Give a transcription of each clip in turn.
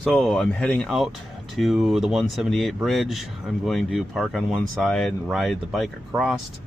So I'm heading out to the 178 bridge. I'm going to park on one side and ride the bike across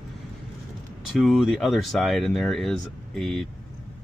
to the other side, and there is a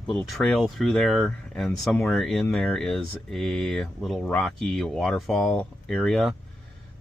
little trail through there, and somewhere in there is a little rocky waterfall area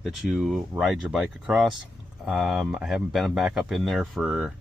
that you ride your bike across. I haven't been back up in there for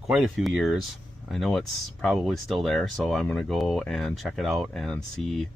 quite a few years. I know it's probably still there, so I'm gonna go and check it out and see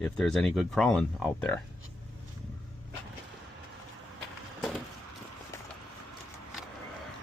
if there's any good crawling out there.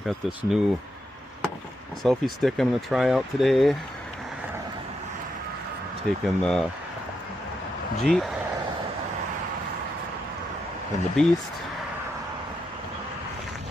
Got this new selfie stick I'm going to try out today. Taking the Jeep and the Beast.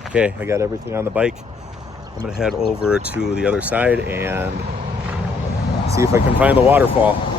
Okay, I got everything on the bike. I'm going to head over to the other side and see if I can find the waterfall.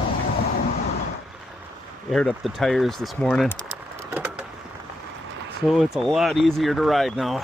Aired up the tires this morning, so it's a lot easier to ride now.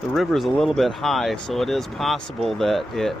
The river is a little bit high, so it is possible that it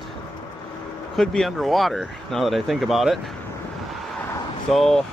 could be underwater now that I think about it. So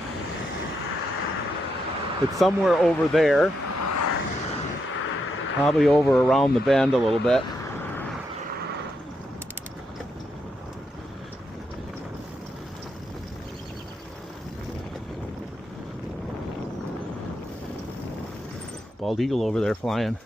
it's somewhere over there, probably over around the bend a little bit. Bald eagle over there flying.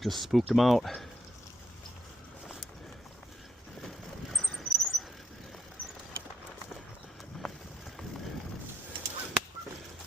Just spooked him out.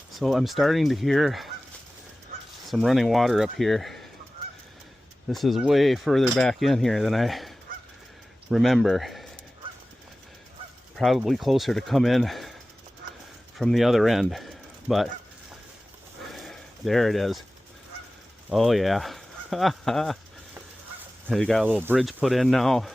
So I'm starting to hear some running water up here. This is way further back in here than I remember. Probably closer to come in from the other end, but there it is. Oh yeah. You got a little bridge put in now.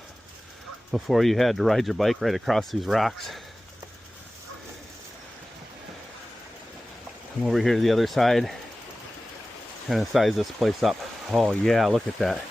Before you had to ride your bike right across these rocks. Come over here to the other side. Kind of size this place up. Oh yeah, look at that.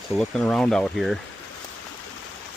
So looking around out here,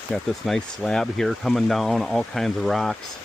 got this nice slab here coming down, all kinds of rocks.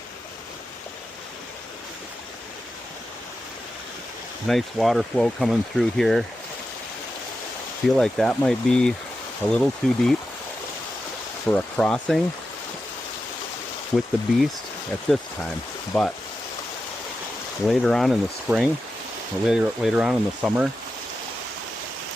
Nice water flow coming through here. Feel like that might be a little too deep for a crossing with the Beast at this time, but later on in the spring, or later on in the summer,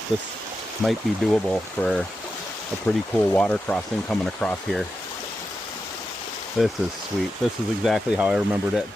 this might be doable for a pretty cool water crossing coming across here. This is sweet. This is exactly how I remembered it.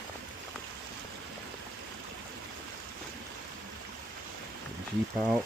Jeep out.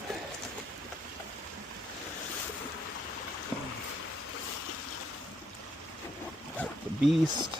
Got the Beast.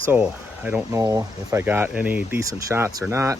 So I don't know if I got any decent shots or not,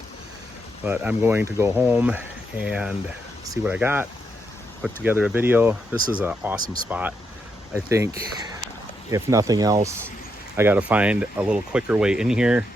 but I'm going to go home and see what I got, put together a video. This is an awesome spot. I think if nothing else, I got to find a little quicker way in here.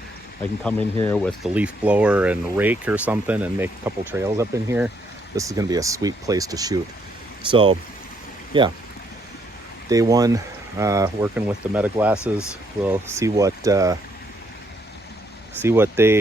I can come in here with the leaf blower and rake or something and make a couple trails up in here. This is going to be a sweet place to shoot. So yeah, day one, working with the meta glasses. We'll see what they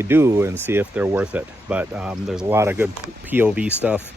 do and see if they're worth it. But there's a lot of good POV stuff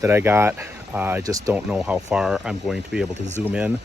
that I got. I just don't know how far I'm going to be able to zoom in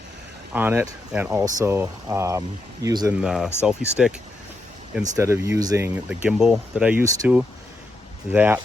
on it, and also using the selfie stick instead of using the gimbal that I used to. That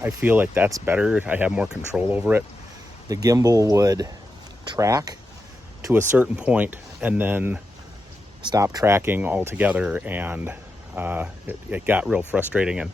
I feel like that's better. I have more control over it. The gimbal would track to a certain point and then stop tracking altogether, and it got real frustrating, and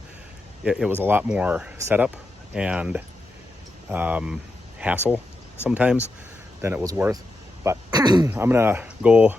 it was a lot more setup and hassle sometimes than it was worth. But I'm gonna go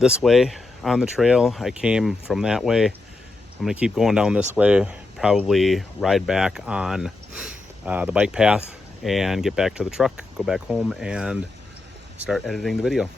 this way on the trail. I came from that way. I'm gonna keep going down this way, probably ride back on the bike path and get back to the truck, go back home and start editing the video.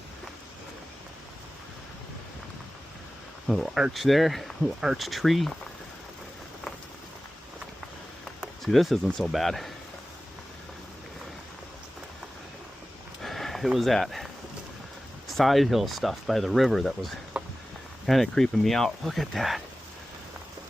A little arch there, a little arch tree. See, this isn't so bad. It was that side hill stuff by the river that was kind of creeping me out. Look at that.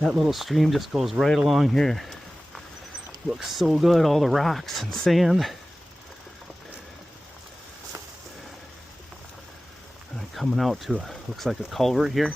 That little stream just goes right along here. Looks so good, all the rocks and sand. And coming out to looks like a culvert here.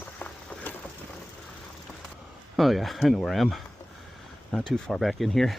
Oh yeah, I know where I am. Not too far back in here.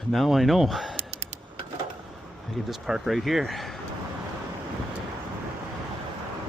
And now I know. I can just park right here.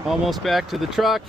Almost back to the truck.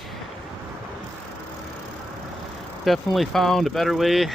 Definitely found a better way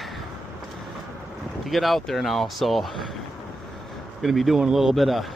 to get out there now, so I'm gonna be doing a little bit of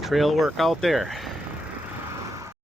trail work out there.